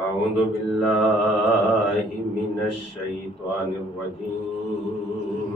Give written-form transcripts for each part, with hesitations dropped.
اعوذ باللہ من الشیطان الرجیم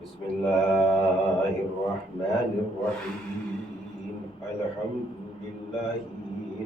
بسم اللہ الرحمن الرحیم الحمد للہ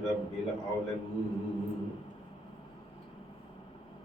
رب العالمین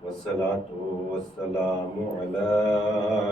والصلاة والسلام علی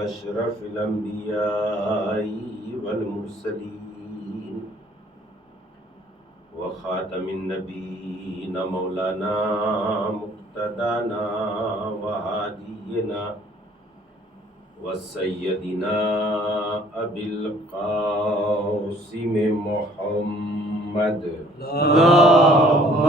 اشرف الانبیاء والمرسلین وخاتم النبیین مولانا مقتدانا وہادینا وسیدنا ابی القاسم محمد اللهم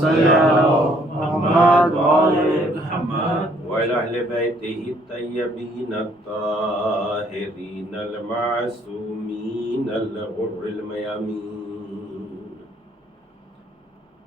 صل على محمد وعلى محمد وعلى اہل بیتہ الطیبین الطاہرین المعصومین الغر المیامین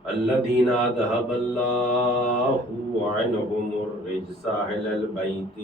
الذين أذهب الله عنهم الرجس أهل البيت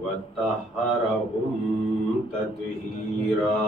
وطهرهم تطهيرا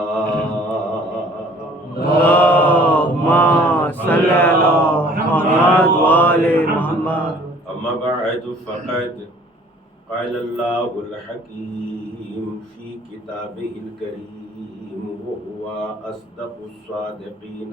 اللهم صل على محمد وعلى محمد أما بعد فقد قال الله الحكيم في كتابه الكريم وهو أصدق الصادقين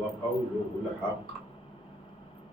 وقوله الحق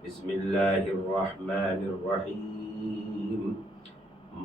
بسم الله الرحمن الرحيم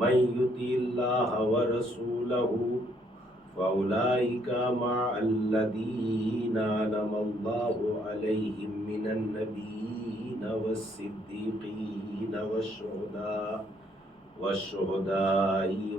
من يطع الله ورسوله فأولئك مع الذين أنعم الله عليهم من النبيين والصديقين والشهداء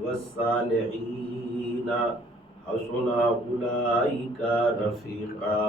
والصالحين حسن أولئك رفيقا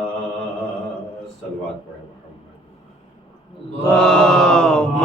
صلوات پڑھیں محمد اللهم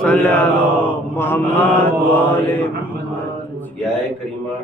صل على محمد وعلى محمد یہ آیہ کریمہ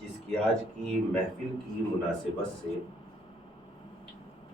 جس کی آج کی محفل کی مناسبت سے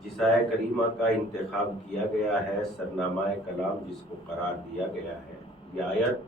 جس آیہ کریمہ کا انتخاب کیا گیا ہے سرنامہ کلام جس کو قرار دیا گیا ہے یہ آیت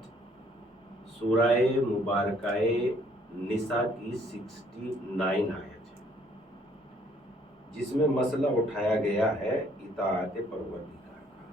سورہ مبارکہ نساء کی 69 آیت ہے جس میں مسئلہ اٹھایا گیا ہے اطاعت پروردگار کا۔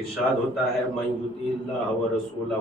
ارشاد ہوتا ہے من یطیع اللہ ورسولہ،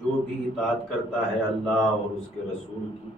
جو بھی اطاعت کرتا ہے اللہ اور اس کے رسول کی،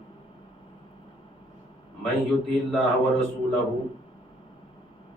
من یطیع اللہ ورسولہ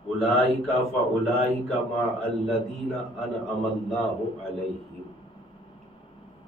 اولئک فاولئک مع الذین انعم اللہ علیہم،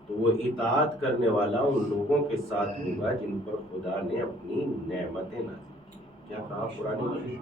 تو وہ اطاعت کرنے والا ان لوگوں کے ساتھ ہوگا جن پر خدا نے اپنی نعمتیں نازل کی۔ کیا کہا قرآن مجید؟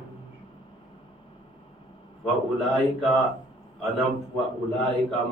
وَأُولَئِكَ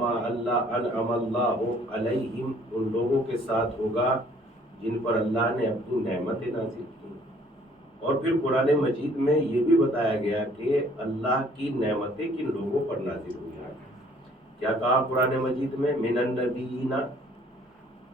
مَعَ أَنْعَمَ اللَّهُ عَلَيْهِمْ، ان لوگوں کے ساتھ ہوگا جن پر اللہ نے اپنی نعمتیں نازل کی۔ اور پھر قرآن مجید میں یہ بھی بتایا گیا کہ اللہ کی نعمتیں کن لوگوں پر نازل ہوئی ہیں۔ کیا کہا قرآن مجید میں من النبیین،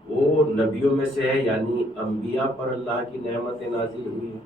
وہ نبیوں میں سے ہے یعنی انبیاء پر اللہ کی نعمتیں نازل ہوئی ہیں،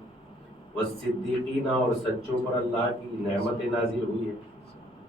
والصدیقین اور سچوں پر اللہ کی نعمتیں نازل ہوئی ہیں،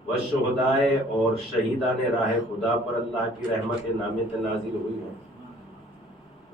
والشہداء اور شہیدان راہ خدا پر اللہ کی رحمت نعمتیں نازل ہوئی ہیں،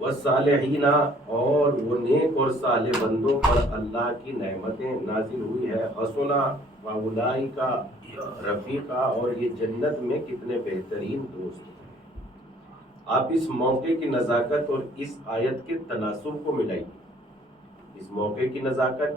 والصالحین اور وہ نیک اور صالح بندوں پر اللہ کی نعمتیں نازل ہوئی ہے، حسنا واولئک رفیقا، اور یہ جنت میں کتنے بہترین دوست ہیں۔ آپ اس موقع کی نزاکت اور اس آیت کے تناسب کو ملائیے۔ اس موقع کی نزاکت،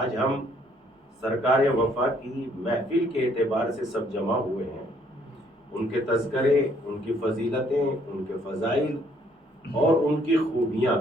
آج ہم سرکار وفا کی محفل کے اعتبار سے سب جمع ہوئے ہیں، ان کے تذکرے، ان کی فضیلتیں، ان کے فضائل اور ان کی خوبیاں،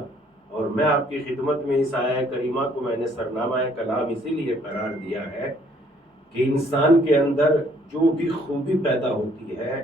اور میں آپ کی خدمت میں اس آیہ کریمہ کو میں نے سرنامہ کلام اسی لیے قرار دیا ہے کہ انسان کے اندر جو بھی خوبی پیدا ہوتی ہے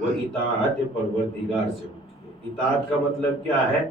وہ اطاعت پروردگار سے ہوتی ہے۔ اطاعت کا مطلب کیا ہے؟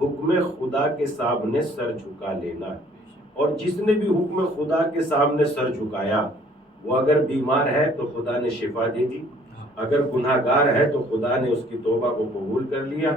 حکم خدا کے سامنے سر جھکا لینا، اور جس نے بھی حکم خدا کے سامنے سر جھکایا وہ اگر بیمار ہے تو خدا نے شفا دے دی، اگر گناہگار ہے تو خدا نے اس کی توبہ کو قبول کر لیا،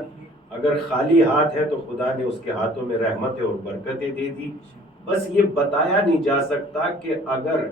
اگر خالی ہاتھ ہے تو خدا نے اس کے ہاتھوں میں رحمتیں اور برکتیں دے دی۔ بس یہ بتایا نہیں جا سکتا کہ اگر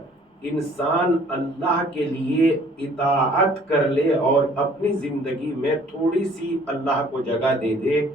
انسان اللہ کے لیے اطاعت کر لے اور اپنی زندگی میں تھوڑی سی اللہ کو جگہ دے دے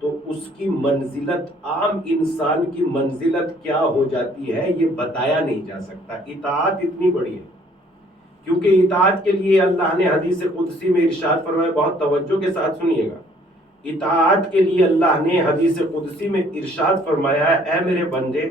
تو اس کی منزلت عام انسان کی منزلت کیا ہو جاتی ہے، یہ بتایا نہیں جا سکتا۔ اطاعت اتنی بڑی ہے، کیونکہ اطاعت کے لیے اللہ نے حدیث قدسی میں ارشاد فرمایا، بہت توجہ کے ساتھ سنیے گا، اطاعت کے لیے اللہ نے حدیث قدسی میں ارشاد فرمایا، اے میرے بندے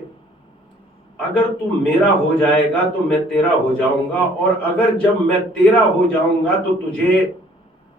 اگر تو میرا ہو جائے گا تو میں تیرا ہو جاؤں گا، اور اگر جب میں تیرا ہو جاؤں گا تو تجھے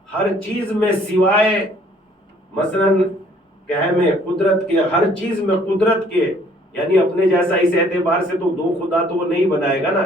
ہر چیز میں سوائے مثلاً میں قدرت کے، ہر چیز میں قدرت کے، یعنی اپنے جیسا اس اعتبار سے تو دو خدا تو وہ نہیں بنائے گا نا،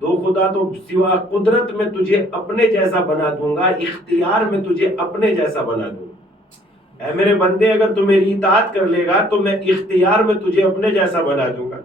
دو خدا تو سوا قدرت میں تجھے اپنے جیسا بنا دوں گا، اختیار میں تجھے اپنے جیسا بنا دوں گا۔ اے میرے بندے اگر تو میری اطاعت کر لے گا تو میں اختیار میں تجھے اپنے جیسا بنا دوں گا۔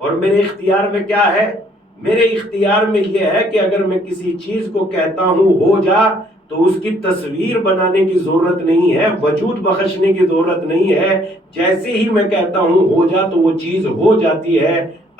اور میرے اختیار میں کیا ہے؟ میرے اختیار میں یہ ہے کہ اگر میں کسی چیز کو کہتا ہوں ہو جا تو اس کی تصویر بنانے کی ضرورت نہیں ہے، وجود بخشنے کی ضرورت نہیں ہے، جیسے ہی میں کہتا ہوں ہو جا تو وہ چیز ہو جاتی ہے۔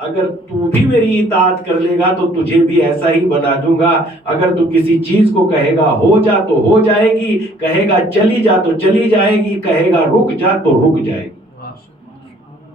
اگر تو بھی میری اطاعت کر لے گا تو تجھے بھی ایسا ہی بنا دوں گا۔ اگر تو کسی چیز کو کہے گا ہو جا تو ہو جائے گی، کہے گا چلی جا تو چلی جائے گی، کہے گا رک جا تو رک جائے گی۔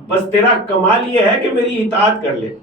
بس تیرا کمال یہ ہے کہ میری اطاعت کر لے،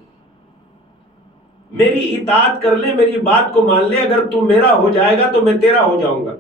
میری اطاعت کر لے، میری بات کو مان لے۔ اگر تو میرا ہو جائے گا تو میں تیرا ہو جاؤں گا۔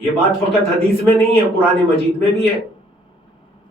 یہ بات فقط حدیث میں نہیں ہے، قرآن مجید میں بھی ہے۔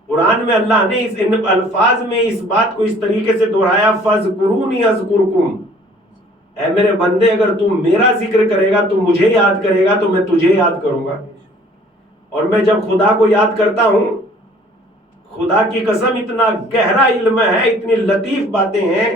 قرآن میں اللہ نے ان الفاظ میں اس بات کو اس طریقے سے دہرایا، فَاذْكُرُونِي أَذْكُرْكُمْ، اے میرے بندے اگر تو میرا ذکر کرے گا، تو مجھے یاد کرے گا تو میں تجھے یاد کروں گا۔ اور میں جب خدا کو یاد کرتا ہوں، خدا کی قسم اتنا گہرا علم ہے، اتنی لطیف باتیں ہیں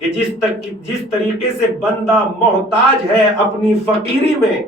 کہ جس طریقے سے بندہ محتاج ہے اپنی فقیری میں،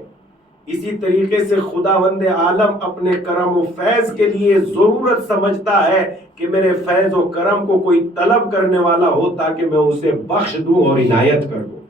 اسی طریقے سے خداوند عالم اپنے کرم و فیض کے لیے ضرورت سمجھتا ہے کہ میرے فیض و کرم کو کوئی طلب کرنے والا ہو تاکہ میں اسے بخش دوں اور عنایت کر دوں،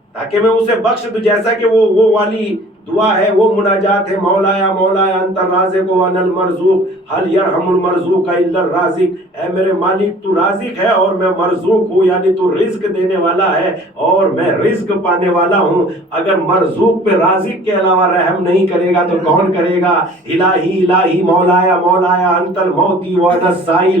تاکہ میں اسے بخش دوں۔ جیسا کہ وہ والی دعا ہے، وہ مناجات ہے، مولایا مولایا انت الرازق وانا المرزوق هل يرحم المرزوق الا الرازق، اے میرے مالک تو رازق ہے اور میں مرزوق ہوں، یعنی تو رزق دینے والا ہے اور میں رزق پانے والا ہوں۔ اگر مرزوق پہ رازق کے علاوہ رحم نہیں کرے گا تو کون کرے گا؟ الہی الہی مولایا مولایا انت المعطی وانا السائل،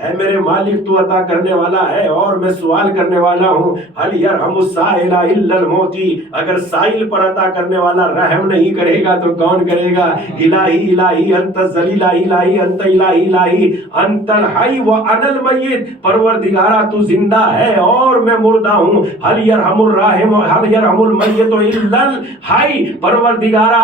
اے میرے مالک تو عطا کرنے والا ہے اور میں سوال کرنے والا ہوں۔ هل يرحم السائل الا المعطی، اگر سائل پر عطا کرنے والا رحم نہیں کرے گا تو کون کرے گا؟ الہی الہی انت الذلیل الہی انت الہی الہی انت الحی وانا المیت، پروردگارا تو زندہ ہے اور میں مردہ ہوں۔ هل يرحم الراحم هل يرحم المیت الا الحی، پروردگارا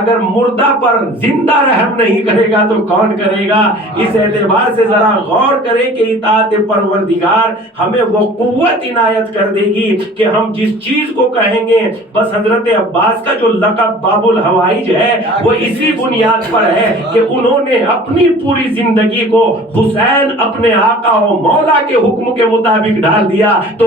اگر مردہ پر زندہ رحم نہیں کرے گا تو کون کرے گا؟ اس اعتبار سے ذرا غور کریں کہ اطاعت پروردگار ہمیں وہ قوت عنایت کر دے گی کہ ہم جس چیز کو کہیں گے، بس حضرت عباس کا جو لقب باب الحوائج ہے وہ اسی بنیاد پر ہے کہ انہوں نے اپنی پوری زندگی کو حسین اپنے آقا و مولا کے حکم کے مطابق ڈال دیا، تو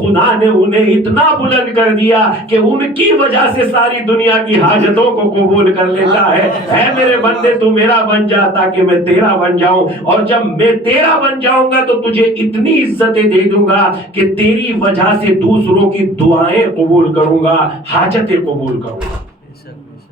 خدا نے انہیں اتنا بلند کر دیا کہ ان کی وجہ سے ساری دنیا کی حاجتوں کو قبول کر لیتا ہے۔ اے میرے بندے تو میرا بن جا تاکہ میں تیرا بن جاؤں، اور جب میں تیرا بن جاؤں گا تو تجھے اتنی عزتیں دے دوں گا کہ تیری وجہ سے دوسروں کی دعائیں قبول کروں گا، حاجتیں قبول کروں گا۔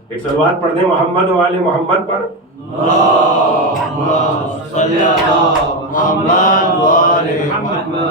ایک صلوات پڑھ دیں محمد و آل محمد پر۔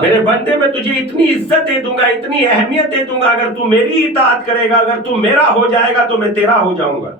میرے بندے میں تجھے اتنی عزت دے دوں گا، اتنی اہمیت دے دوں گا، اگر تو میری اطاعت کرے گا، اگر تو میرا ہو جائے گا تو میں تیرا ہو جاؤں گا۔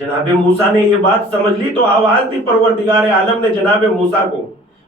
جناب موسیٰ نے یہ بات سمجھ لی تو آواز دی پروردگار عالم نے جناب موسیٰ کو،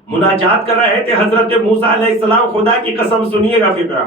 مناجات کر رہے تھے حضرت موسیٰ علیہ السلام، خدا کی قسم سنیے گا فقرہ،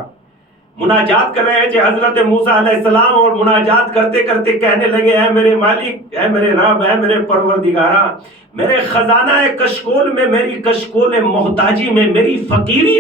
مناجات کر رہے تھے حضرت موسیٰ علیہ السلام، اور مناجات کرتے کرتے کہنے لگے، اے میرے مالک، اے میرے رب، اے میرے پروردگارا، میرے خزانہ کشکول میں، میری کشکول محتاجی میں، میری فقیری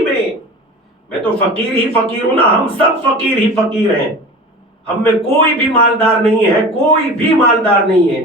میں تو فقیر ہی فقیر ہوں نا، ہم سب فقیر ہی فقیر ہیں، ہم میں کوئی بھی مالدار نہیں ہے، کوئی بھی مالدار نہیں ہے،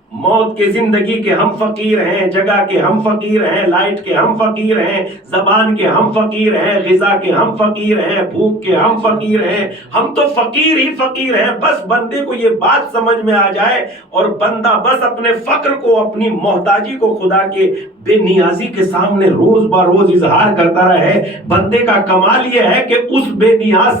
موت کے زندگی کے ہم فقیر ہیں، جگہ کے ہم فقیر ہیں، لائٹ کے ہم فقیر ہیں، زبان کے ہم فقیر ہیں، غذا کے ہم فقیر ہیں، بھوک کے ہم فقیر ہیں، ہم تو فقیر ہی فقیر ہیں۔ بس بندے کو یہ بات سمجھ میں آ جائے اور بندہ بس اپنے فقر کو، اپنی محتاجی کو خدا کے بے نیازی کے سامنے روز بہ روز اظہار کرتا رہے۔ بندے کا کمال یہ ہے کہ اس بے نیاز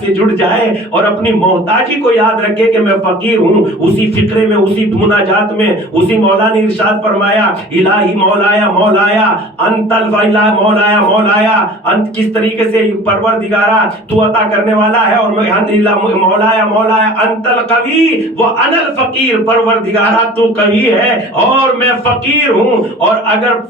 سے جڑ جائے اور اپنی محتاجی کو یاد رکھے کہ میں فقیر ہوں۔ اسی فکرے میں، اسی مناجات میں، اسی مولا نے ارشاد فرمایا الہی مولایا مولایا انت الفیلا مولایا مولایا انت، کس طریقے سے پروردگارا تو عطا کرنے والا ہے، اور مولایا مولایا انت القوی وانا الفقیر، پروردگارا تو قوی ہے اور میں فقیر ہوں، اور اگر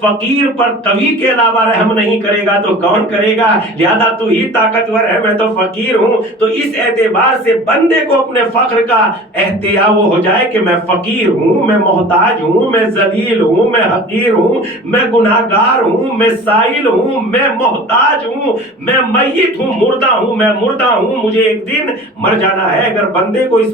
فقیر پر قوی کے علاوہ رحم نہیں کرے گا تو کون کرے گا؟ لہذا تو ہی طاقتور ہے، میں تو فقیر ہوں۔ تو اس اعتبار سے بندے کو اپنے فقر کا احتیاء وہ ہو جائے کہ میں فقیر ہوں، میں محتاج ہوں، میں ذلیل ہوں، میں حقیر ہوں، میں گناہگار ہوں، میں سائل ہوں، میں محتاج ہوں، میں میت ہوں، مردہ ہوں، میں مردہ ہوں، مجھے ایک دن مر جانا ہے۔ اگر بندے کو اس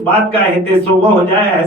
بات کا احساس ہو جائے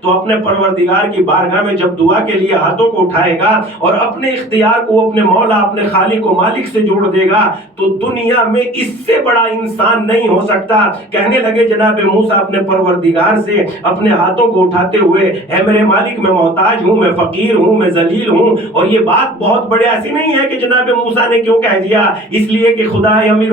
تو اپنے پروردگار کی بارگاہ میں جب دعا کے لیے ہاتھوں کو اٹھائے گا اور اپنے اختیار کو اپنے مولا، اپنے خالق و مالک سے جوڑ دے گا، تو دنیا میں اس سے بڑا انسان نہیں ہو سکتا۔ کہنے لگے جناب موسیٰ اپنے پروردگار سے اپنے ہاتھوں کو اٹھاتے ہوئے، اے میرے مالک میں محتاج ہوں، میں فقیر ہوں، میں ذلیل ہوں۔ اور یہ بات بہت بڑے ایسی نہیں ہے کہ جناب موسیٰ نے کیوں کہہ دیا، اس لیے کہ خدا امیر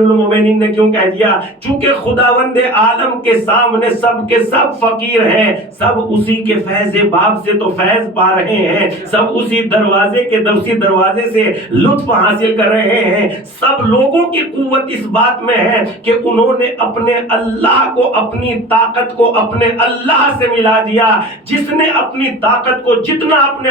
المومنین نے کیوں کہہ دیا، چونکہ خداوند عالم کے سامنے سب کے سب فقیر ہیں، سب اسی کے فیض باب سے تو فیض پا رہے ہیں، سب اسی دروازے کے دروازے سے لطف حاصل کر رہے ہیں۔ سب لوگوں کی قوت اس بات میں ہے کہ انہوں نے اپنے اللہ کو، اپنی طاقت کو اپنے اللہ سے ملا دیا۔ جس نے اپنی طاقت کو جتنا اپنے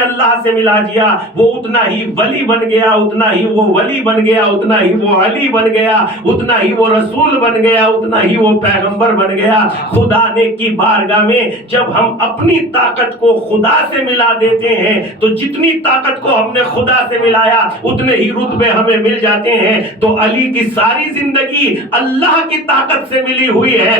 اللہ سے ملا دیا، وہ اتنا ہی ولی بن گیا، اتنا ہی وہ ولی بن گیا، اتنا ہی وہ علی بن گیا، اتنا ہی وہ رسول بن گیا، اتنا ہی وہ پیغمبر بن گیا۔ خدا نے کی بارگاہ میں جب ہم اپنی طاقت کو خدا سے ملا دیتے ہیں تو جتنی طاقت کو ہم نے خدا سے ملایا اتنے ہی رتبے ہمیں مل جاتے ہیں۔ تو علی کی ساری زندگی اللہ کی طاقت سے ملی ہوئی ہے۔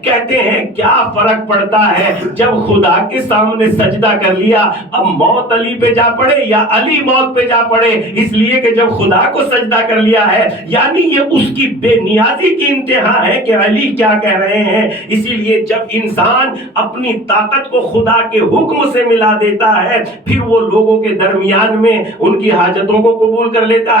کہتے ہیں کیا فرق پڑتا ہے جب خدا کے سامنے سجدہ کر لیا، اب موت علی پہ جا پڑے یا علی موت پہ جا پڑے، اس لیے کہ جب خدا کو سجدہ کر لیا ہے، یعنی یہ اس کی بے نیازی کی انتہا ہے کہ علی کیا کہہ رہے ہیں۔ اسی لیے جب انسان اپنی طاقت کو خدا کے حکم سے ملا دیتا ہے، پھر وہ لوگوں کے درمیان میں ان کی حاجتوں کو قبول کر لیتا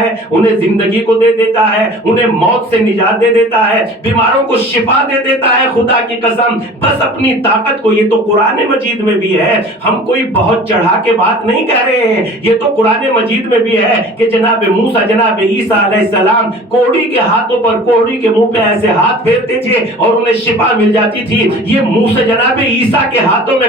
ہے، انہیں زندگی کو دے دیتا ہے، انہیں موت سے نجات دے دیتا ہے، بیماروں کو شفا دے دیتا ہے۔ خدا کی قسم، بس اپنی طاقت کو، یہ تو قرآن مجید میں بھی ہے، ہم کوئی بہت چڑھا کے بات نہیں کہہ رہے ہیں، یہ تو قرآن مجید میں بھی ہے کہ جناب موسیٰ، جناب عیسیٰ علیہ السلام کوڑی کے ہاتھوں پر، کوڑی کے منہ پہ ایسے ہاتھ پھیرتے تھے اور انہیں شفا مل جاتی تھی۔ یہ موسیٰ، جناب عیسیٰ کے ہاتھوں میں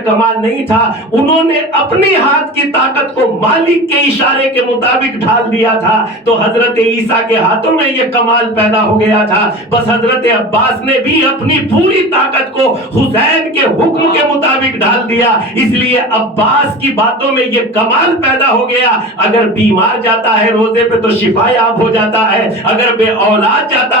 کمال نہیں تھا، انہوں نے اپنی ہاتھ کی طاقت کو مالک کے اشارے کے مطابق ڈھال دیا تھا، تو حضرت عیسیٰ کے ہاتھوں میں یہ کمال پیدا ہو گیا تھا۔ بس حضرت عباس نے بھی اپنی پوری طاقت کو حسین کے حکم کے مطابق ڈھال دیا، اس لیے عباس کی باتوں میں یہ کمال پیدا ہو گیا۔ اگر بیمار جاتا ہے روزے پہ تو شفا یاب ہو جاتا ہے، اگر بے اولاد جاتا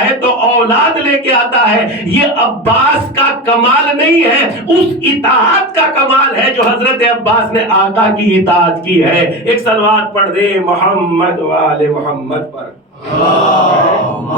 ہے تو اولاد لے کے آتا ہے۔ یہ عباس کا کمال نہیں ہے، اس اطاعت کا کمال ہے جو حضرت عباس نے آقا کی اطاعت کی ہے۔ ایک صلوات پڑھ دے محمد وآل محمد پر۔ اللہم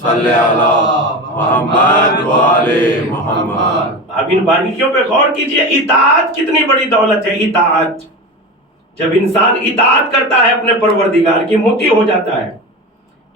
صلی علی محمد وآل محمد۔ اب ان باریکیوں پہ غور کیجئے، اطاعت کتنی بڑی دولت ہے۔ اطاعت، جب انسان اطاعت کرتا ہے اپنے پروردگار کی، مطیع ہو جاتا ہے،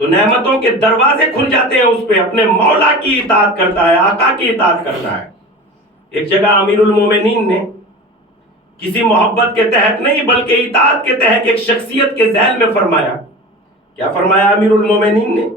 تو نعمتوں کے دروازے کھل جاتے ہیں اس پہ۔ اپنے مولا کی اطاعت کرتا ہے، آقا کی اطاعت کرتا ہے۔ ایک جگہ امیر المومنین نے کسی محبت کے تحت نہیں بلکہ اطاعت کے تحت ایک شخصیت کے ذیل میں فرمایا، کیا فرمایا امیر المومنین نے؟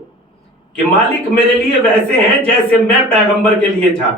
کہ مالک میرے لیے ویسے ہیں جیسے میں پیغمبر کے لیے تھا۔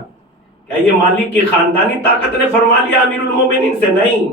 کیا یہ مالک کی خاندانی طاقت نے فرما لیا امیر المومنین سے؟ نہیں۔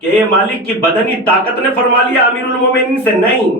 کہ یہ مالک کی بدنی طاقت نے فرما لیا امیر المومنین سے؟ نہیں۔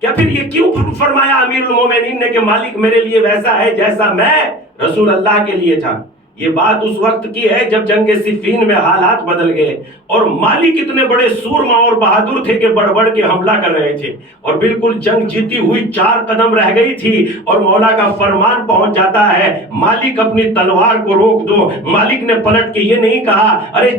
کیا پھر یہ کیوں فرمایا امیر المومنین نے کہ مالک میرے لیے ویسا ہے جیسا میں رسول اللہ کے لیے تھا؟ یہ بات اس وقت کی ہے جب جنگ صفین میں حالات بدل گئے اور مالک اتنے بڑے سورما اور بہادر تھے کہ بڑھ بڑھ کے حملہ کر رہے تھے اور بالکل جنگ جیتی ہوئی 4 قدم رہ گئی تھی اور مولا کا فرمان پہنچ جاتا ہے مالک اپنی تلوار کو روک دو. مالک نے پلٹ کے یہ نہیں کہا ارے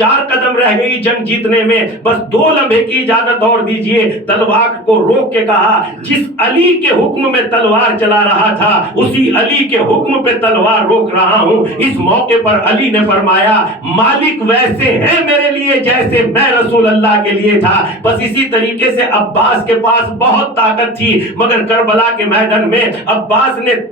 4 قدم رہ گئی جنگ جیتنے میں بس 2 لمحے کی اجازت اور دیجئے. تلوار کو روک کے کہا جس علی کے حکم میں تلوار چلا رہا تھا اسی علی کے حکم پہ تلوار روک رہا ہوں. اس موقع پر علی نے فرمایا مالک ویسے ہیں میرے لیے جیسے میں رسول اللہ کے لیے تھا. بس اسی طریقے سے عباس کے پاس بہت طاقت تھی مگر کربلا کے میدان میں عباس نے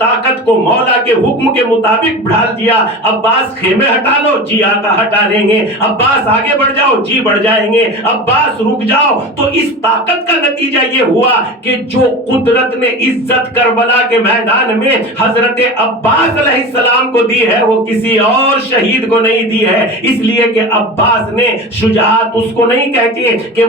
طاقت کو مولا کے حکم کے مطابق ڈھال دیا. عباس خیمے ہٹا لو جی آقا ہٹا دیں گے. عباس آگے بڑھ جاؤ جی بڑھ جائیں گے. عباس رک جاؤ. تو اس طاقت کا نتیجہ یہ ہوا کہ جو قدرت نے عزت کربلا کے میدان میں حضرت عباس علیہ السلام کو دی ہے وہ کسی اور شہید کو نہیں دی ہے. اس لیے کہ عباس نے شجاعت اس کو نہیں کہتے کہ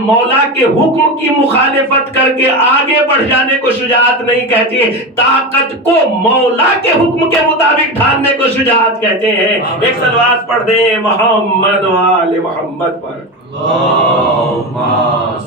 مولا کے حکم کی مخالفت کر کے آگے بڑھ جانے کو شجاعت نہیں کہتے, طاقت کو مولا کے حکم کے مطابق ڈھالنے کو شجاعت کہتے ہیں. ایک صلوات پڑھ دیں محمد وآل محمد پر. اللہم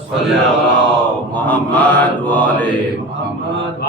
صلی علی محمد وآل محمد.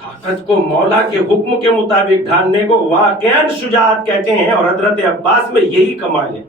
طاقت کو مولا کے حکم کے مطابق ڈھالنے کو واقعاً شجاعت کہتے ہیں اور حضرت عباس میں یہی کمال ہے.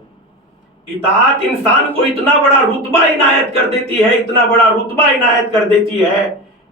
اطاعت انسان کو اتنا بڑا رتبہ عنایت کر دیتی ہے, اتنا بڑا رتبہ عنایت کر دیتی ہے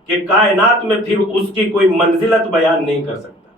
کہ کائنات میں پھر اس کی کوئی منزلت بیان نہیں کر سکتا.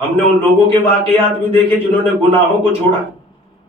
ہم نے ان لوگوں کے واقعات بھی دیکھے جنہوں نے گناہوں کو چھوڑا.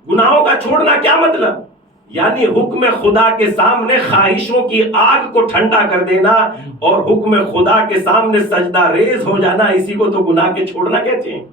گناہوں کا چھوڑنا کیا مطلب؟ یعنی حکم خدا کے سامنے خواہشوں کی آگ کو ٹھنڈا کر دینا اور حکم خدا کے سامنے سجدہ ریز ہو جانا, اسی کو تو گناہ کے چھوڑنا کہتے ہیں.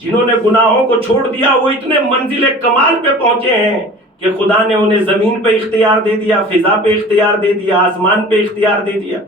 جنہوں نے گناہوں کو چھوڑ دیا وہ اتنے منزل کمال پہ پہنچے ہیں کہ خدا نے انہیں زمین پہ اختیار دے دیا, فضا پہ اختیار دے دیا, آسمان پہ اختیار دے دیا.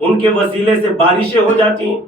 ان کے وسیلے سے بارشیں ہو جاتی ہیں.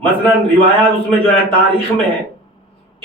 مثلا روایات اس میں جو ہے تاریخ میں ہے,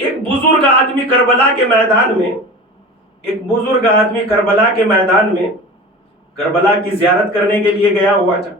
ایک بزرگ آدمی کربلا کے میدان میں کربلا کی زیارت کرنے کے لیے گیا ہوا تھا.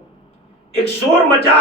ایک شور مچا,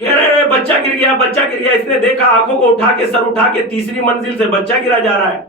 کہہ رہے بچہ گر گیا بچہ گر گیا. اس نے دیکھا, آنکھوں کو اٹھا کے سر اٹھا کے 3ری منزل سے بچہ گرا جا رہا ہے.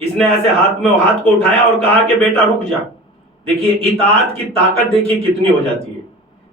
اس نے ایسے ہاتھ کو اٹھایا اور کہا کہ بیٹا رک جا. دیکھیے اطاعت کی طاقت دیکھیے کتنی ہو جاتی ہے.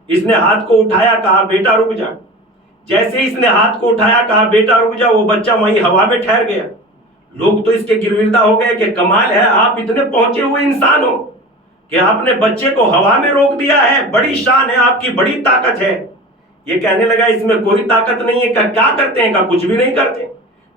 اس نے ہاتھ کو اٹھایا, کہا بیٹا رک جا. جیسے اس نے ہاتھ کو اٹھایا کہا بیٹا رک جا, وہ بچہ وہیں ہوا میں ٹھہر گیا. لوگ تو اس کے گرویدہ ہو گئے کہ کمال ہے, آپ اتنے پہنچے ہوئے انسان ہو کہ آپ نے بچے کو ہوا میں روک دیا ہے, بڑی شان ہے آپ کی, بڑی طاقت ہے. یہ کہنے لگا اس میں کوئی طاقت نہیں ہے. کیا کرتے ہیں؟ کچھ بھی نہیں کرتے.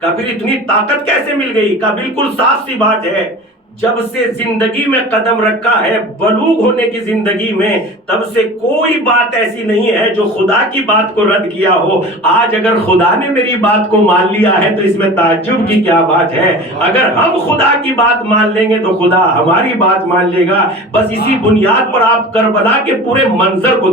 پھر اتنی طاقت کیسے مل گئی؟ بالکل صاف سی بات ہے, جب سے زندگی میں قدم رکھا ہے, بلوغ ہونے کی زندگی میں, تب سے کوئی بات ایسی نہیں ہے جو خدا کی بات کو رد کیا ہو. آج اگر خدا نے میری بات کو مان لیا ہے تو اس میں تعجب کی کیا بات ہے. اگر ہم خدا کی بات مان لیں گے تو خدا ہماری بات مان لے گا. بس اسی بنیاد پر آپ کربلا کے پورے منظر کو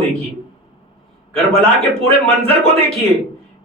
دیکھیے, کربلا کے پورے منظر کو دیکھیے.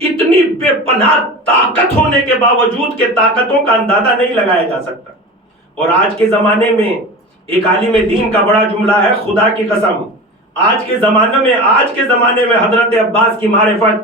اتنی بے پناہ طاقت ہونے کے باوجود کہ طاقتوں کا اندازہ نہیں لگایا جا سکتا. اور آج کے زمانے میں ایک عالم دین کا بڑا جملہ ہے, خدا کی قسم آج کے زمانے میں حضرت عباس کی معرفت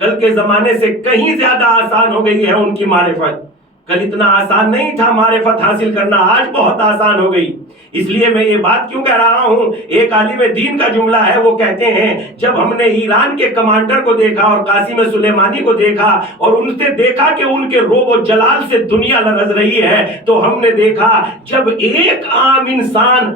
کل کے زمانے سے کہیں زیادہ آسان ہو گئی ہے. ان کی معرفت کل اتنا آسان نہیں تھا معرفت حاصل کرنا, آج بہت آسان ہو گئی. اس لیے میں یہ بات کیوں کہہ رہا ہوں, ایک عالم دین کا جملہ ہے, وہ کہتے ہیں جب ہم نے ایران کے کمانڈر کو دیکھا اور قاسم سلیمانی کو دیکھا اور ان سے دیکھا کہ ان کے روب و جلال سے دنیا لرز رہی ہے, تو ہم نے دیکھا جب ایک عام انسان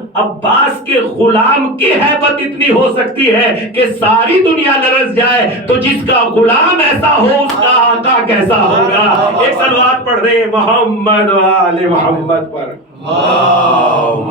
عباس کے غلام کی ہیبت اتنی ہو سکتی ہے کہ ساری دنیا لرز جائے, تو جس کا غلام ایسا ہو اس کا آقا کیسا ہوگا. ایک صلوات پڑھ دیں محمد وآل محمد پر. اللہم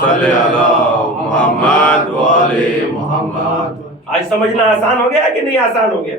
صلی علی محمد وآل محمد. آج سمجھنا آسان ہو گیا کہ نہیں آسان ہو گیا؟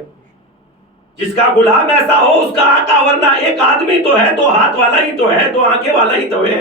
جس کا غلام ایسا ہو اس کا آقا, ورنہ ایک آدمی تو ہے, 2 ہاتھ والا ہی تو ہے, 2 آنکھیں والا ہی تو ہے,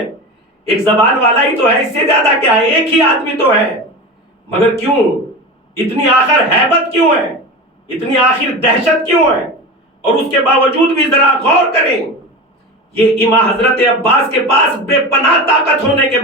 ایک زبان والا ہی تو ہے, اس سے زیادہ کیا ہے؟ ایک ہی آدمی تو ہے. مگر کیوں اتنی آخر ہیبت کیوں ہے, اتنی آخر دہشت کیوں ہے؟ اور اس کے باوجود بھی ذرا غور کریں, یہ امام حضرت عباس کے پاس بے پناہ طاقت ہونے کے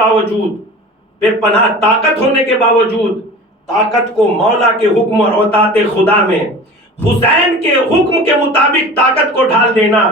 باوجود طاقت کو مولا کے حکم اور اطاعت خدا میں حسین کے حکم کے مطابق طاقت کو ڈھال دینا,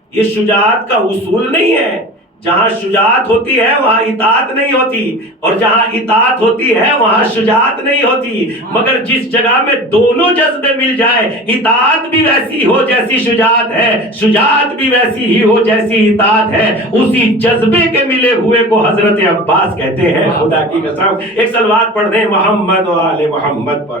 یہ شجاعت کا اصول نہیں ہے. جہاں شجاعت ہوتی ہے وہاں اطاعت نہیں ہوتی، اور جہاں اطاعت ہوتی ہے وہاں شجاعت نہیں ہوتی. مگر جس جگہ میں دونوں جذبے مل جائے، اطاعت بھی ویسی ہو جیسی شجاعت ہے، شجاعت بھی ویسی ہی ہو جیسی اطاعت ہے، اسی جذبے کے ملے ہوئے کو حضرت عباس کہتے ہیں. خدا کی قسم ایک صلوات پڑھ دیں محمد و آل محمد پر.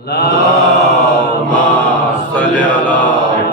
اللہم صلی علی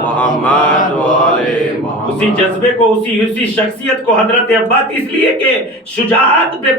محمد و آل محمد. اسی جذبے کو، اسی شخصیت کو حضرت عباس، اس لیے کہ شجاعت بے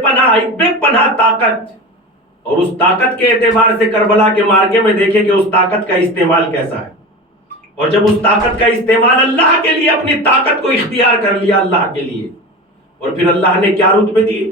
پناہ طاقت، اور اس طاقت کے اعتبار سے کربلا کے مارکے میں دیکھیں کہ اس طاقت کا استعمال کیسا ہے. اور جب اس طاقت کا استعمال اللہ کے لیے، اپنی طاقت کو اختیار کر لیا اللہ کے لیے، اور پھر اللہ نے کیا رتبے دیے؟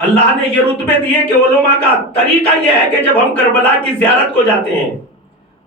اللہ نے یہ رتبے دیے کہ علماء کا طریقہ یہ ہے کہ جب ہم کربلا کی زیارت کو جاتے ہیں،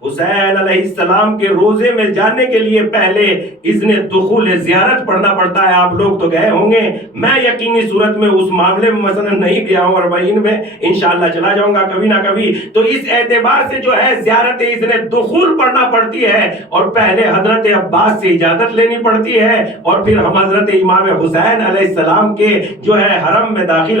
حسین علیہ السلام کے روزے میں جانے کے لیے پہلے اذن دخول زیارت پڑھنا پڑتا ہے. آپ لوگ تو گئے ہوں گے، میں یقینی صورت میں اس معاملے میں مثلا نہیں گیا ہوں، 40 میں انشاءاللہ چلا جاؤں گا کبھی نہ کبھی. تو اس اعتبار سے جو ہے زیارت اذن دخول پڑھنا پڑتی ہے، اور پہلے حضرت عباس سے اجازت لینی پڑتی ہے، اور پھر ہم حضرت امام حسین علیہ السلام کے جو ہے حرم میں داخل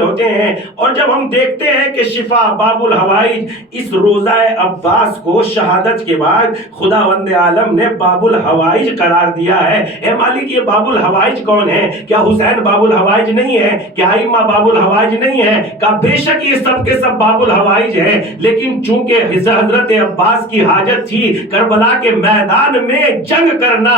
ہوتے ہیں. اور جب ہم دیکھتے ہیں کہ شفا باب الحوائج اس روزہ عباس کو شہادت کے بعد خداوند عالم نے باب الحوائج قرار دیا ہے. اے مالک یہ باب الحوائج کون ہے؟ کیا حسین باب الحوائج نہیں ہے؟ کیا ائمہ باب الحوائج نہیں ہے؟ کہا بے شک یہ سب کے سب باب الحوائج ہیں، لیکن چونکہ حضرت عباس کی حاجت تھی کربلا کے میدان میں جنگ کرنا،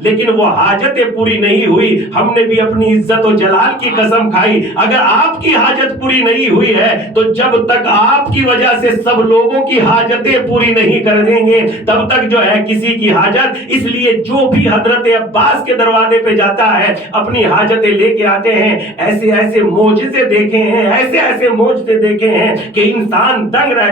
لیکن وہ حاجت پوری نہیں ہوئی. ہم نے بھی اپنی عزت و جلال کی قسم کھائی، اگر آپ کی حاجت پوری نہیں ہوئی ہے تو جب تک آپ کی وجہ سے سب لوگوں کی حاجتیں پوری نہیں کر دیں گے تب تک جو ہے کسی کی حاجت. اس لیے جو بھی حضرت عباس کے دروازے پہ جاتا ہے اپنی حاجتیں لے کے آتے ہیں. ایسے ایسے معجزے دیکھے ہیں، ایسے ایسے معجزے دیکھے ہیں کہ انسان دنگ رہ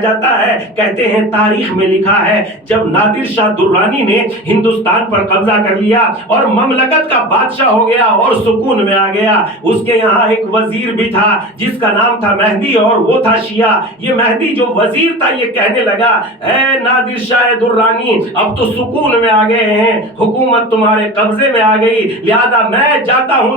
جاتا ہے. کہتے ہیں تاریخ میں لکھا ہے جب نادر شاہ درانی نے ہندوستان پر قبضہ کر لیا اور مملکت کا بادشاہ ہو گیا اور سکون میں آ گیا، اس کے یہاں ایک وزیر بھی تھا جس کا نام تھا مہدی، اور وہ تھا شیعہ. یہ مہدی جو وزیر تھا یہ کہنے لگا اے نادر شاہ درانی اب تو سکون میں آ گئے ہیں، حکومت تمہارے قبضے میں آ گئی، لہذا میں جاتا ہوں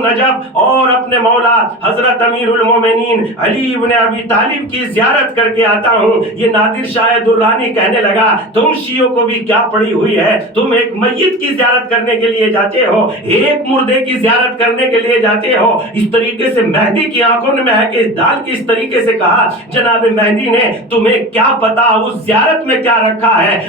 نجف اور اپنے مولا حضرت امیر المومنین علی ابن ابی طالب کی زیارت کر کے آتا ہوں. یہ نادر شاہ درانی کہنے لگا تم شیعوں کو بھی کیا پڑی ہوئی ہے، تم ایک میت کی زیارت کرنے کے لیے جاتے ہو، ایک مردے کی زیارت کرنے کے لیے جاتے ہو. اس طریقے سے مہدی کی آنکھوں میں ہے کہ ڈال کے اس طریقے سے کہا جناب مہدی نے تمہیں کیا پتا اس زیارت میں کیا رکھا ہے.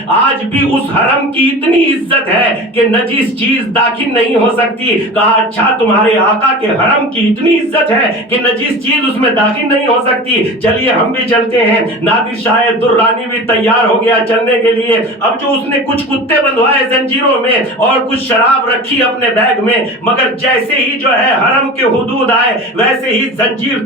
آج بھی اس حرم کی اتنی عزت ہے کہ نجیس چیز داخل نہیں ہو سکتی. کہا اچھا تمہارے آقا کے حرم کی اتنی عزت ہے کہ نجیس چیز اس میں داخل نہیں ہو سکتی، چلیے ہم بھی چلتے ہیں. نادر شاہ درانی بھی تیار ہو گیا چلنے کے لیے. اب جو اس نے کچھ کتے بندھوائے زنجیروں میں اور کچھ شراب رکھی اپنے بیگ میں، مگر جیسے ہی جو ہے حرم کے حدود آئے ویسے ہی زنجیر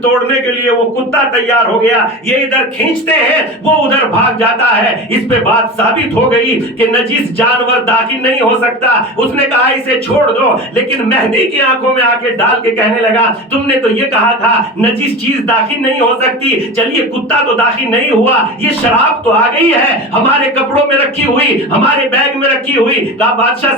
توڑنے کے لیے وہ کتا تیار ہو گیا. یہ ادھر کھینچتے ہیں وہ ادھر بھاگ جاتا ہے. اس پہ بات ثابت ہو گئی کہ نجیس جانور داخل نہیں ہو سکتا. اس نے کہا اسے چھوڑ دو، لیکن مہدی کی آنکھوں میں آ کے ڈال کے کہنے لگا تم نے تو یہ کہا تھا نجیس چیز داخل نہیں ہو سکتی، چلیے کتا تو داخل نہیں ہوا، یہ شراب تو آ گئی ہے ہمارے کپڑوں میں رکھی ہوئی، ہمارے بیگ میں رکھی ہوئی. کہا بادشاہ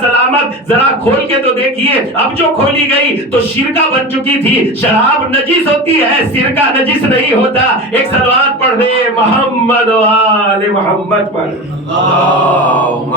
سلامت ذرا کھول کے تو دیکھیے. اب جو کھولی گئی تو سرکہ بن چکی تھی. شراب نجیس ہوتی ہے، سرکہ نجیس نہیں ہوتا. ایک صلوات پڑھ دے محمد و آل محمد پر. اللہم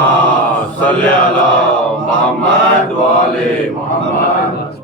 صلی علی محمد و آل محمد.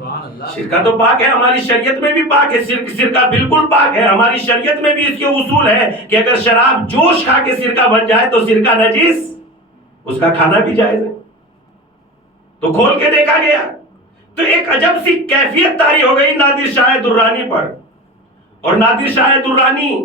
سرکہ تو پاک ہے، ہماری شریعت میں بھی پاک ہے. سرکہ بالکل پاک ہے، ہماری شریعت میں بھی اس کے اصول ہے کہ اگر شراب جوش کھا کے سرکہ بن جائے تو سرکہ نجیس، اس کا کھانا بھی جائز ہے. تو کھول کے دیکھا گیا تو ایک عجب سی کیفیت طاری ہو گئی نادر شاہ درانی پر. اور نادر شاہ درانی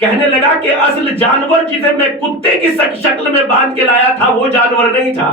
کہنے لگا کہ اصل جانور جسے میں کتے کی شکل میں باندھ کے لایا تھا وہ جانور نہیں تھا،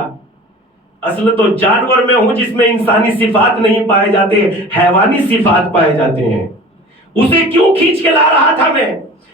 اصل تو جانور میں ہوں جس میں انسانی صفات نہیں پائے جاتے، حیوانی صفات پائے جاتے ہیں. اسے کیوں کھینچ کے لا رہا تھا میں؟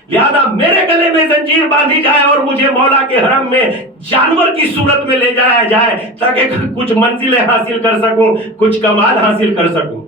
لہذا میرے گلے میں زنجیر باندھی جائے اور مجھے مولا کے حرم میں جانور کی صورت میں لے جایا جائے تاکہ کچھ منزلیں حاصل کر سکوں، کچھ کمال حاصل کر سکوں.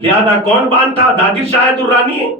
لہذا کون باندھتا؟ نادر شاہ درانی.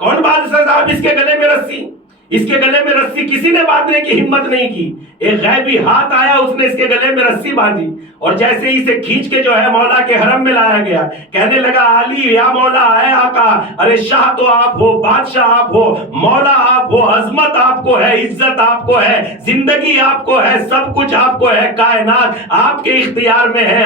کون بادشاہ صاحب اس کے گلے میں رسی؟ اس کے گلے میں رسی کسی نے باندھنے کی ہمت نہیں کی. ایک غیبی ہاتھ آیا, اس نے اس کے گلے میں رسی باندھی, اور جیسے ہی اسے کھینچ کے جو ہے مولا کے حرم میں لایا گیا, کہنے لگا علی یا مولا اے آقا, ارے شاہ تو آپ ہو, بادشاہ آپ ہو, مولا آپ ہو, عظمت آپ کو ہے, عزت آپ کو ہے, زندگی آپ کو ہے, سب کچھ آپ کو ہے, کائنات آپ کے اختیار میں ہے,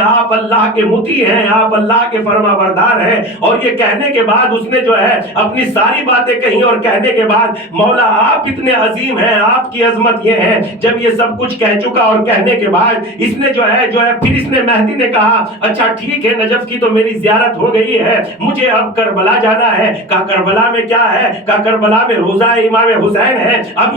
آپ اللہ کے مطیع ہیں, آپ اللہ کے فرما بردار ہیں. اور یہ کہنے کے بعد اس نے جو ہے اپنی ساری باتیں کہیں, اور کہنے کے بعد مولا آپ اتنے عظیم ہیں, آپ کی عظمت یہ ہے. جب یہ سب کچھ کہہ چکا اور کہنے کے بعد اس نے جو ہے پھر اس نے مہدی نے کہا اچھا ٹھیک ہے, نجف کی تو میری زیارت ہو گئی ہے, مجھے اب کربلا جانا ہے. کہا کربلا میں کیا ہے؟ کہا کربلا میں روزہ امام حسین ہے. اب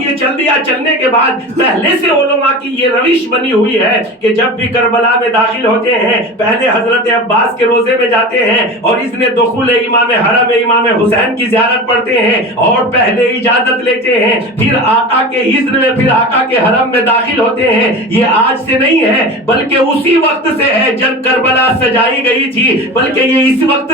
یہ چل دیا. چلنے کے بعد پہلے سے علماء کی یہ روش بنی ہوئی ہے کہ جب بھی کربلا میں داخل ہوتے ہیں پہلے حضرت عباس کے روزے میں جاتے ہیں, اور اس نے دخول امام حرم امام حسین کی زیارت پڑھتے ہیں, اور پہلے اجازت لیتے ہیں, پھر آقا کے اذن میں پھر آقا کے حرم میں داخل ہوتے ہیں. یہ آج سے نہیں ہے بلکہ اسی وقت سے ہے جب کربلا سجائی گئی تھی, بلکہ یہ اس وقت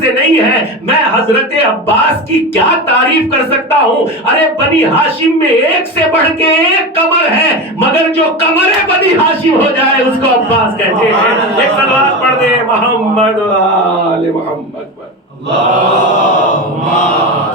سے نہیں ہے. میں حضرت عباس کی کیا تعریف کر سکتا ہوں. ارے بنی ہاشم میں ایک سے بڑھ کے ایک قمر ہے, مگر جو قمر بنی ہاشم ہو جائے اس کو عباس کہتے ہیں. ایک صلوات پڑھ دے محمد و آل محمد پر. اللہم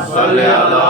صلی علی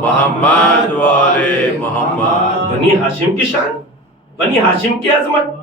محمد و آل محمد. بنی ہاشم کی شان, بنی ہاشم کی عظمت,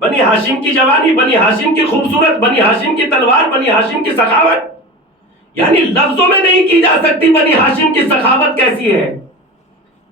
بنی ہاشم کی جوانی, بنی ہاشم کی خوبصورت, بنی ہاشم کی تلوار, بنی ہاشم کی سخاوت, یعنی لفظوں میں نہیں کی جا سکتی بنی ہاشم کی سخاوت کیسی ہے.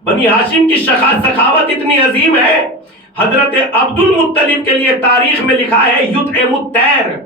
بنی ہاشم کی سخاوت اتنی عظیم ہے, حضرت عبد المطلب کے لیے تاریخ میں لکھا ہے یطعم الطیر,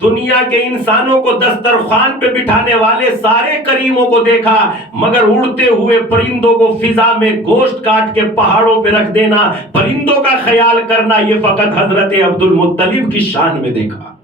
دنیا کے انسانوں کو دسترخوان پہ بٹھانے والے سارے کریموں کو دیکھا, مگر اڑتے ہوئے پرندوں کو فضا میں گوشت کاٹ کے پہاڑوں پہ رکھ دینا, پرندوں کا خیال کرنا, یہ فقط حضرت عبد المطلب کی شان میں دیکھا.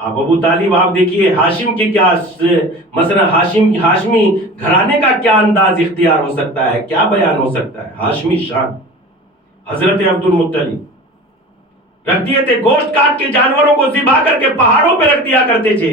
آپ ابو طالب آپ دیکھیے ہاشم کی کیا, مثلا ہاشمی گھرانے کا کیا انداز اختیار ہو سکتا ہے, کیا بیان ہو سکتا ہے. ہاشمی شان حضرت عبد المطلب رکھ دیے تھے, گوشت کاٹ کے جانوروں کو ذبح کر کے پہاڑوں پہ رکھ دیا کرتے تھے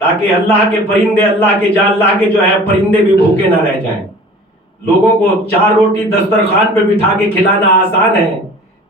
تاکہ اللہ کے پرندے, اللہ کے جو ہے پرندے بھی بھوکے نہ رہ جائیں. لوگوں کو 4 روٹی دسترخوان پہ بٹھا کے کھلانا آسان ہے,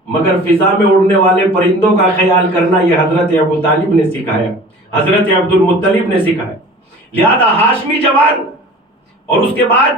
مگر فضا میں اڑنے والے پرندوں کا خیال کرنا یہ حضرت ابو طالب نے سکھایا, حضرت عبد المطلب نے سکھایا. لہذا ہاشمی جوان. اور اس کے بعد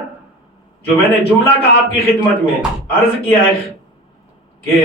جو میں نے جملہ کا آپ کی خدمت میں عرض کیا ہے کہ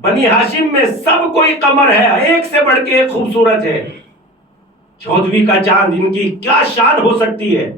بنی ہاشم میں سب کوئی قمر ہے, ایک سے بڑھ کے ایک خوبصورت ہے. 14ویں کا چاند, ان کی کیا شان ہو سکتی ہے,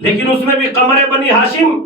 لیکن اس میں بھی قمر بنی ہاشم,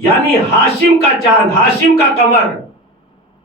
یعنی ہاشم کا چاند, ہاشم کا قمر,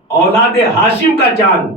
اولاد ہاشم کا چاند,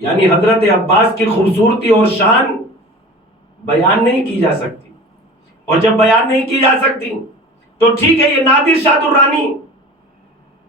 یعنی حضرت عباس کی خوبصورتی اور شان بیان نہیں کی جا سکتی. اور جب بیان نہیں کی جا سکتی تو ٹھیک ہے, یہ نادر شاہ درانی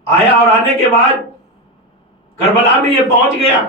آیا, اور آنے کے بعد کربلا میں یہ پہنچ گیا.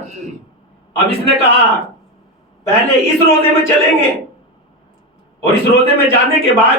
اب اس نے کہا پہلے اس روزے میں چلیں گے, اور اس روزے میں جانے کے بعد,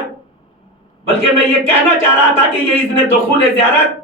بلکہ میں یہ کہنا چاہ رہا تھا کہ یہ اذن دخول زیارت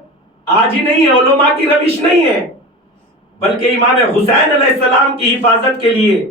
آج ہی نہیں ہے, علماء کی روش نہیں ہے, بلکہ امام حسین علیہ السلام کی حفاظت کے لیے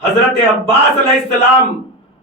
حضرت عباس علیہ السلام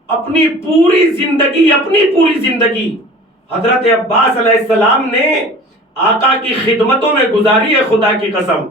اپنی پوری زندگی حضرت عباس علیہ السلام نے آقا کی خدمتوں میں گزاری ہے. خدا کی قسم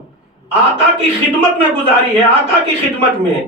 آقا کی خدمت میں گزاری ہے, آقا کی خدمت میں.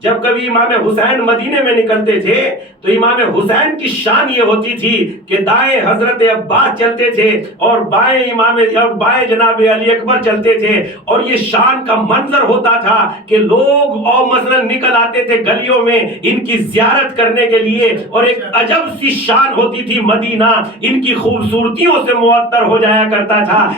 جب کبھی امام حسین مدینے میں نکلتے تھے تو امام حسین کی شان یہ ہوتی تھی کہ دائیں حضرت عباس چلتے تھے اور بائیں جناب علی اکبر چلتے تھے, اور یہ شان کا منظر ہوتا تھا کہ لوگ اور مثلا نکل آتے تھے گلیوں میں ان کی زیارت کرنے کے لیے, اور ایک عجب سی شان ہوتی تھی. مدینہ ان کی خوبصورتیوں سے معطر ہو جایا کرتا تھا.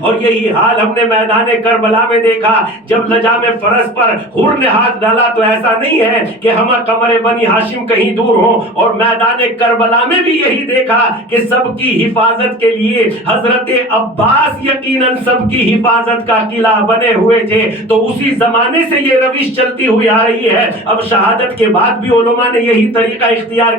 اور یہی حال ہم نے میدان کربلا میں دیکھا. جب لجام فرس پر حر نے ہاتھ ڈالا تو ایسا نہیں ہے کہ ہم قمر بنی ہاشم کہیں دور ہوں, اور میدان کربلا میں بھی یہی دیکھا کہ سب کی حفاظت کے لیے حضرت عباس یقیناً سب کی حفاظت کا قلعہ بنے ہوئے تھے. تو اسی زمانے سے یہ روش چلتی ہوئی آ رہی ہے. اب شہادت کے بعد بھی علماء نے یہی طریقہ اختیار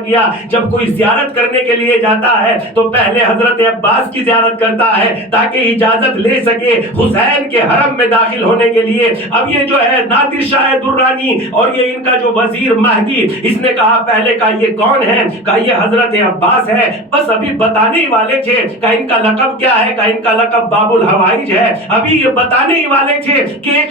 کیا, جب کوئی زیارت کرنے کے لیے جاتا ہے تو پہلے حضرت عباس کی زیارت کرتا ہے تاکہ اجازت لے سکے حسین کے حرم میں داخل ہونے کے لیے. اب یہ جو ہے نادر شاہ درانی اور یہ ان کا کا جو وزیر مہدی، اس نے کہا پہلے کہا یہ کون ہے؟ کہا یہ حضرت عباس ہے، بس ابھی بتانے ہی والے تھے۔ کہا ان کا لقب کیا ہے؟ کہا ان کا لقب باب الحوائج ہے، ابھی یہ بتانے ہی والے تھے کہ ایک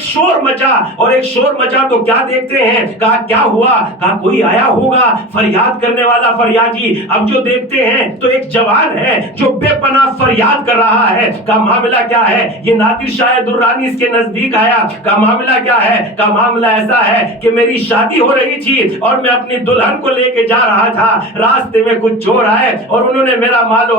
شور مچا، اور ایک شور مچا تو کیا دیکھتے ہیں؟ کہا کیا ہوا؟ کہا کوئی آیا ہوگا فریاد کرنے والا فریادی۔ اب جو دیکھتے ہیں تو ایک جوان ہے جو بے پناہ فریاد کر رہا ہے۔ کہا معاملہ کیا ہے؟ یہ نادر شاہ درانی اس کے نزدیک آیا۔ کہا معاملہ کیا ہے؟ کہا معاملہ ایسا ہے کہ میری شادی ہو رہی تھی اور میں اپنی دلہن کو لے کے جا رہا تھا، راستے میں کچھ چور آئے اور انہوں نے میرا مال و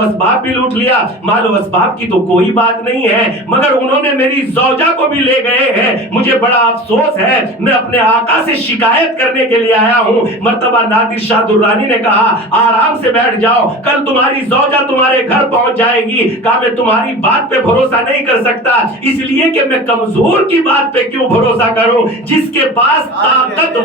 اسباب بھی لوٹ لیا۔ مال و اسباب کی تو کوئی بات نہیں ہے، مگر انہوں نے میری زوجہ کو بھی لے گئے ہیں، مجھے بڑا افسوس ہے، میں اپنے آقا سے شکایت کرنے کے لیے آیا ہوں۔ مرتبہ نادر شاہ درانی نے کہا آرام سے بیٹھ جاؤ، کل تمہاری زوجہ تمہارے گھر پہنچ جائے گی۔ کہا میں تمہاری بات پہ بھروسہ نہیں کر سکتا، اس لیے کہ میں کمزور کی بات پہ کیوں بھروسہ کروں؟ جس کے پاس طاقتور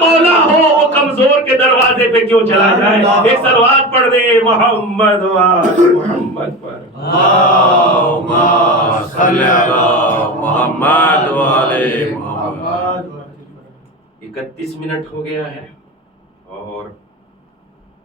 مولا ہو وہ کمزور کے دروازے پہ کیوں چلا جائے؟ ایک صلوات پڑھ دے محمد محمد پر۔ اللہم صلی علی محمد وعلی محمد۔ 31 منٹ ہو گیا ہے اور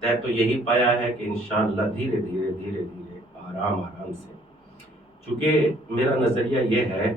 طے تو یہی پایا ہے کہ انشاءاللہ دھیرے دھیرے آرام سے، چونکہ میرا نظریہ یہ ہے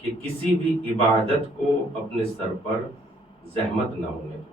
کہ کسی بھی عبادت کو اپنے سر پر زحمت نہ ہونے دو۔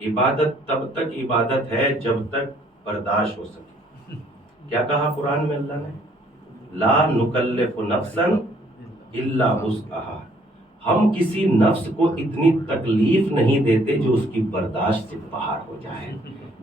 عبادت تب تک عبادت ہے جب تک برداشت ہو سکے۔ کیا کہا قرآن میں اللہ نے؟ لا نکلف نفسا الا وسعها۔ ہم کسی نفس کو اتنی تکلیف نہیں دیتے جو اس کی برداشت سے باہر ہو جائے۔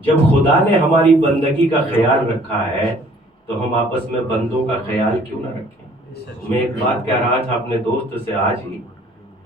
جب خدا نے ہماری بندگی کا خیال رکھا ہے تو ہم آپس میں بندوں کا خیال کیوں نہ رکھیں؟ میں ایک بات کہہ رہا تھا اپنے دوست سے آج ہی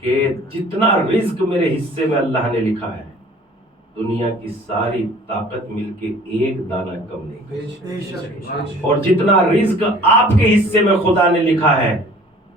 کہ جتنا رزق میرے حصے میں اللہ نے لکھا ہے، دنیا کی ساری طاقت مل کے ایک دانہ کم نہیں کر سکتی، اور جتنا رزق آپ کے حصے میں خدا نے لکھا ہے،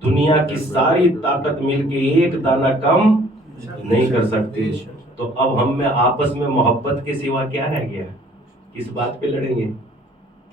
دنیا کی ساری طاقت مل کے ایک دانہ کم نہیں کر سکتی۔ تو اب ہم میں آپس میں محبت کے سوا کیا رہ گیا؟ کس بات پہ لڑیں گے؟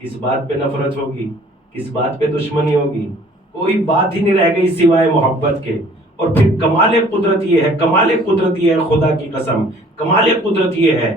کس بات پہ نفرت ہوگی؟ کس بات پہ دشمنی ہوگی؟ کوئی بات ہی نہیں رہ گئی سوائے محبت کے۔ اور پھر کمال قدرت یہ ہے، کمال قدرت یہ ہے، خدا کی قسم کمال قدرت یہ ہے،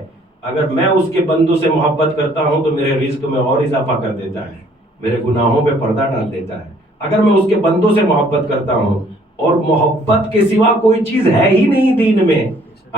اگر میں اس کے بندوں سے محبت کرتا ہوں تو میرے رزق میں اور اضافہ کر دیتا ہے، میرے گناہوں پہ پردہ ڈال دیتا ہے۔ اگر میں اس کے بندوں سے محبت کرتا ہوں، اور محبت کے سوا کوئی چیز ہے ہی نہیں دین میں۔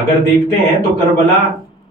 اگر دیکھتے ہیں تو کربلا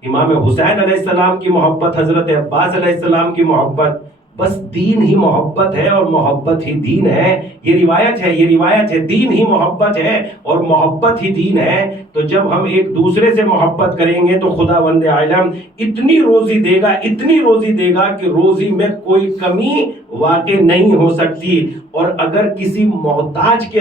امام حسین علیہ السلام کی محبت، حضرت عباس علیہ السلام کی محبت، بس دین ہی محبت ہے اور محبت ہی دین ہے۔ یہ روایت ہے، دین ہی محبت ہے اور محبت ہی دین ہے۔ تو جب ہم ایک دوسرے سے محبت کریں گے تو خداوند عالم اتنی روزی دے گا کہ روزی میں کوئی کمی واقع نہیں ہو سکتی۔ اور اگر کسی محتاج کے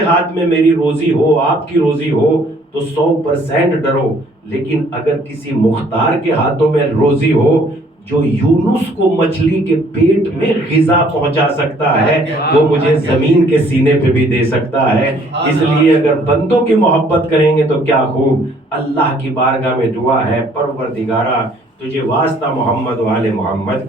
ہاتھ میں میری روزی ہو، آپ کی روزی ہو، تو 100% ڈرو، لیکن اگر کسی مختار کے ہاتھوں میں روزی ہو جو یونس کو مچھلی کے پیٹ میں غذا پہنچا سکتا ہے، وہ مجھے زمین کے سینے پہ بھی دے سکتا ہے۔ اس لیے اگر بندوں کی محبت کریں گے تو کیا خوب۔ اللہ کی بارگاہ میں دعا ہے، پروردگارا تجھے واسطہ محمد والے محمد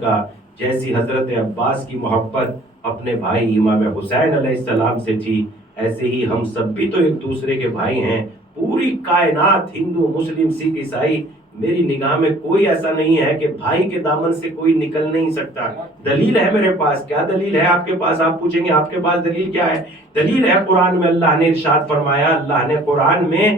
کا، جیسی حضرت عباس کی محبت اپنے بھائی امام حسین علیہ السلام سے تھی، ایسے ہی ہم سب بھی تو ایک دوسرے کے بھائی ہیں۔ پوری کائنات، ہندو مسلم سکھ عیسائی، میری نگاہ میں کوئی ایسا نہیں ہے کہ بھائی کے دامن سے کوئی نکل نہیں سکتا۔ دلیل ہے میرے پاس، کیا دلیل ہے آپ کے پاس؟ آپ پوچھیں گے آپ کے پاس دلیل کیا ہے؟ دلیل ہے قرآن میں اللہ نے ارشاد فرمایا، اللہ نے قرآن میں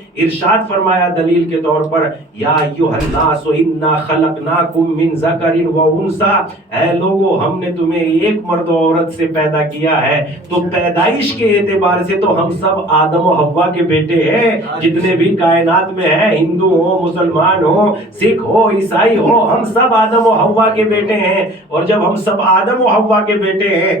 ارشاد فرمایا دلیل کے طور پر، یا ایھا الناس انا خلقناکم من ذکر و انثی، اے لوگو ہم نے تمہیں ایک مرد و عورت سے پیدا کیا ہے۔ تو پیدائش کے اعتبار سے تو ہم سب آدم و حوا کے بیٹے ہیں، جتنے بھی کائنات میں ہیں، ہندو ہو، مسلمان ہو، سکھ ہو، عیسائی ہو، ہم سب آدم و حوا کے بیٹے ہیں۔ اور جب ہم سب آدم و حوا کے بیٹے ہیں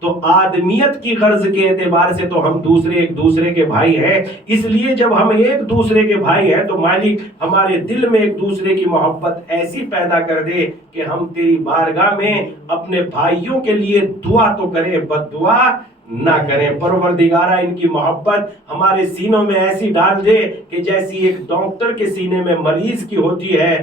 تو آدمیت کی غرض کے اعتبار سے تو ہم ایک دوسرے کے بھائی ہیں۔ اس لیے جب ہم ایک دوسرے کے بھائی ہیں تو مالک ہمارے دل میں ایک دوسرے کی محبت ایسی پیدا کر دے کہ ہم تیری بارگاہ میں اپنے بھائیوں کے لیے دعا تو کریں، بد دعا نہ کریں۔ پروردگارہ ان کی محبت ہمارے سینوں میں ایسی ڈال دے کہ جیسی ایک ڈاکٹر کے سینے میں مریض کی ہوتی ہے،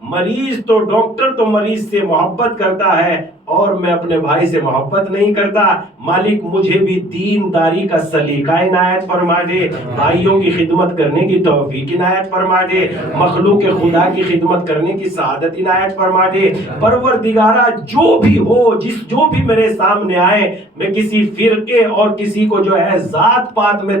مریض تو ڈاکٹر تو مریض سے محبت کرتا ہے اور میں اپنے بھائی سے محبت نہیں کرتا. مالک مجھے بھی دینداری کا سلیقہ عنایت فرما دے, بھائیوں کی خدمت کرنے کی توفیق عنایت فرما دے, مخلوق خدا کی خدمت کرنے کی سعادت عنایت فرما دے. پروردگارہ جو بھی ہو, جو بھی میرے سامنے آئے, میں کسی فرقے اور کسی کو جو ہے ذات پات میں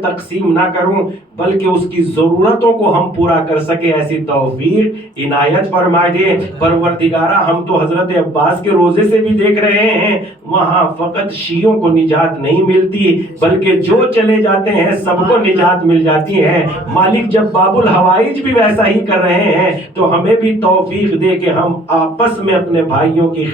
تقسیم نہ کروں, بلکہ اس کی ضرورتوں کو ہم پورا کر سکے ایسی توفیق عنایت فرما دے. پروردگارہ ہم تو حضرت عباس کے روزے سے بھی دیکھ رہے ہیں, وہاں فقط شیعوں کو نجات نہیں ملتی بلکہ جو چلے جاتے ہیں سب کو نجات مل جاتی ہے. مالک جب باب الحوائج بھی ویسا ہی کر رہے ہیں تو ہمیں بھی توفیق دے کہ ہم آپس میں اپنے بھائیوں کی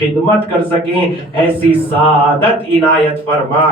خدمت کر سکیں, ایسی سعادت عنایت فرما.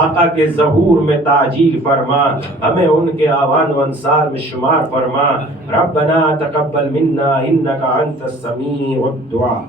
آقا کے ظہور میں تعجیل فرما, ہمیں ان کے آوان و انصار میں شمار فرما. ربنا تقبل منا انك انت السميع الدعاء.